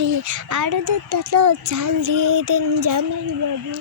রে আর দুটো চাল দিয়ে দেন জামাই বাবু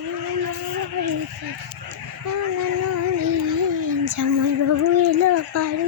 জামাই বাবু এলো বাড়ি।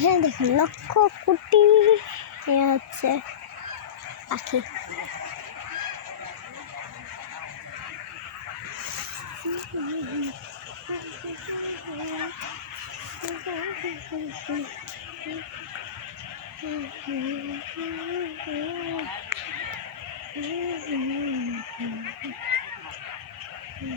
হ্যাঁ দেখুন লক্ষ কোটি হচ্ছে পাখি।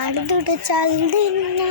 আর দুটো চাল দিন না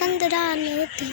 संद्रालती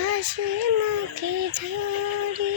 हासि मुखी धरी।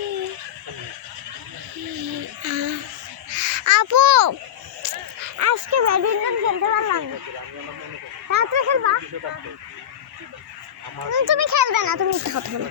আপু আজকে ব্যাডমিন্টন খেলতে পারলাম না, রাত্রে খেলবা? তুমি খেলবে না, তুমি মিথ্যা কথা বলো।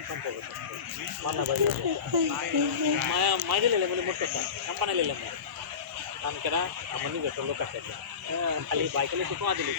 খালি বাইক খালি তোমা দিলে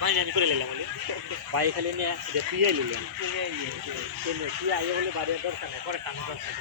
বাইরে আমি করে নিলাম বলে বাইক খালি নিয়ে পিয়ে নিলাম পিয়ে আইয়ে বলে বাড়ির দরকার নেই পরে কাম দরকার।